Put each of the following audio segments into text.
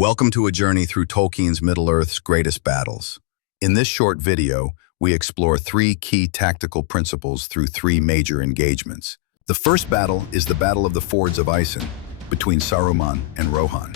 Welcome to a journey through Tolkien's Middle-earth's greatest battles. In this short video, we explore three key tactical principles through three major engagements. The first battle is the Battle of the Fords of Isen between Saruman and Rohan.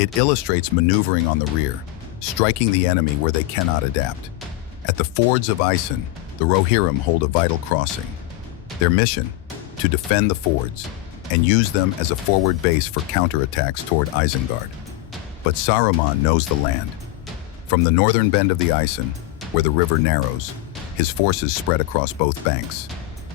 It illustrates maneuvering on the rear, striking the enemy where they cannot adapt. At the Fords of Isen, the Rohirrim hold a vital crossing. Their mission, to defend the fords and use them as a forward base for counterattacks toward Isengard. But Saruman knows the land. From the northern bend of the Isen, where the river narrows, his forces spread across both banks.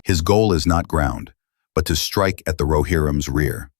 His goal is not ground, but to strike at the Rohirrim's rear.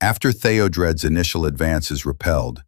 After Theodred's initial advance is repelled,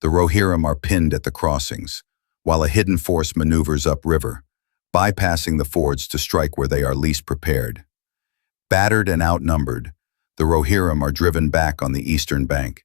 the Rohirrim are pinned at the crossings, while a hidden force maneuvers upriver, bypassing the fords to strike where they are least prepared. Battered and outnumbered, the Rohirrim are driven back on the eastern bank,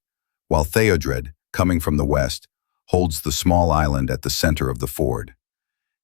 while Theodred, coming from the west, holds the small island at the center of the ford.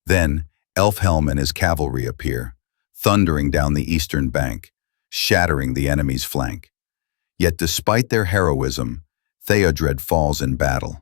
Then, Elfhelm and his cavalry appear, thundering down the eastern bank, shattering the enemy's flank. Yet despite their heroism, Theodred falls in battle.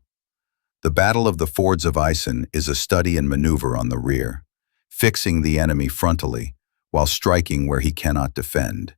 The Battle of the Fords of Isen is a study in maneuver on the rear, fixing the enemy frontally, while striking where he cannot defend.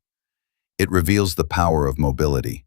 It reveals the power of mobility,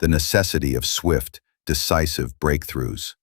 the necessity of swift, decisive breakthroughs.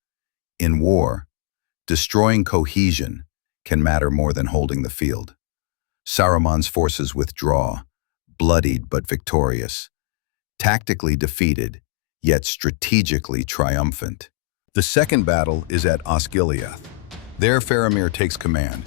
In war, destroying cohesion can matter more than holding the field. Saruman's forces withdraw, bloodied but victorious, tactically defeated, yet strategically triumphant. The second battle is at Osgiliath. There Faramir takes command.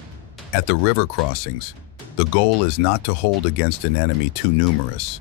At the river crossings, the goal is not to hold against an enemy too numerous,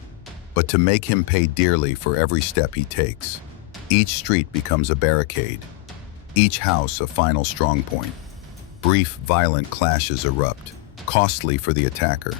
but to make him pay dearly for every step he takes. Each street becomes a barricade, each house a final strongpoint. Brief, violent clashes erupt, costly for the attacker,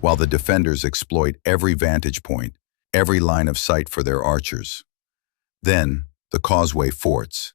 while the defenders exploit every vantage point, every line of sight for their archers. Then, the causeway forts.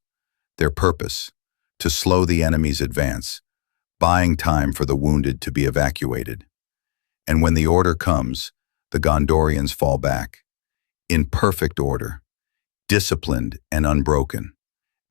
Their purpose, to slow the enemy's advance, buying time for the wounded to be evacuated. And when the order comes, the Gondorians fall back, in perfect order, disciplined and unbroken.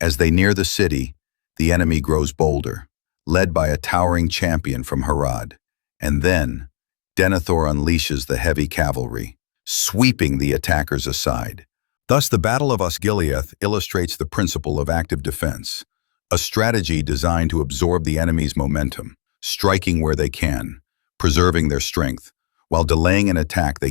As they near the city, the enemy grows bolder, led by a towering champion from Harad. And then, Denethor unleashes the heavy cavalry, sweeping the attackers aside. Thus, the Battle of Osgiliath illustrates the principle of active defense, a strategy designed to absorb the enemy's momentum, striking where they can, preserving their strength, while delaying an attack they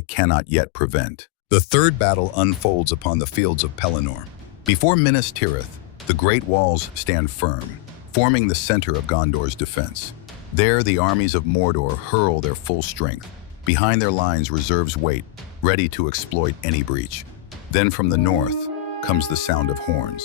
cannot yet prevent. The third battle unfolds upon the Fields of Pelennor. Before Minas Tirith, the Great Walls stand firm, forming the center of Gondor's defense. There, the armies of Mordor hurl their full strength. Behind their lines, reserves wait, ready to exploit any breach. Then from the north comes the sound of horns.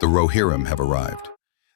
The Rohirrim have arrived.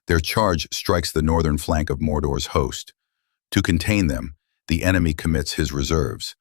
Their charge strikes the northern flank of Mordor's host. To contain them, the enemy commits his reserves.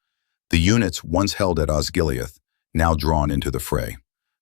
The units once held at Osgiliath, now drawn into the fray.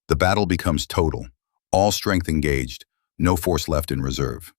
The battle becomes total, all strength engaged, no force left in reserve.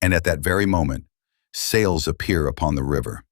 And at that very moment, sails appear upon the river.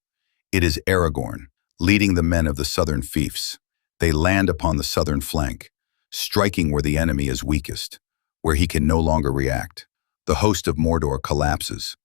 It is Aragorn, leading the men of the southern fiefs. They land upon the southern flank, striking where the enemy is weakest, where he can no longer react. The host of Mordor collapses.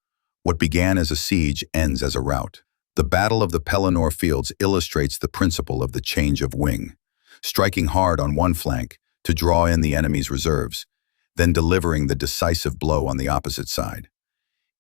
What began as a siege ends as a rout. The Battle of the Pelennor Fields illustrates the principle of the change of wing, striking hard on one flank to draw in the enemy's reserves, then delivering the decisive blow on the opposite side.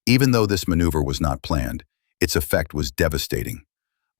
Even though this maneuver was not planned, its effect was devastating.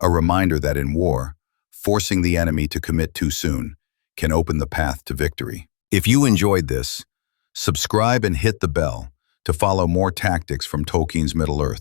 A reminder that in war, forcing the enemy to commit too soon can open the path to victory. If you enjoyed this, subscribe and hit the bell to follow more tactics from Tolkien's Middle-earth.